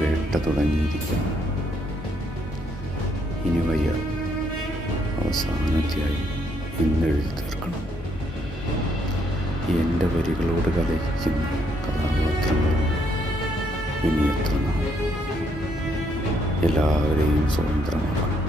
വേട്ട തുടങ്ങിയിരിക്കുന്നു. ഇനി വയ്യ, അവസാനത്തെയായി ഇന്നെഴുതി തീർക്കണം. എൻ്റെ വരികളോട് കലഹിക്കുന്ന കഥാപാത്രങ്ങളോട് ഇനി എത്ര നാൾ? എല്ലാവരെയും സ്വതന്ത്രമാക്കണം.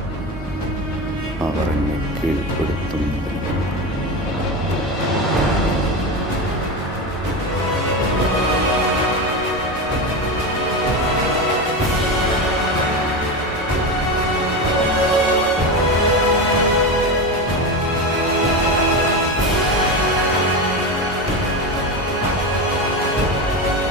അവർ എന്നെ കീഴ്പ്പെടുത്തുന്നതിന്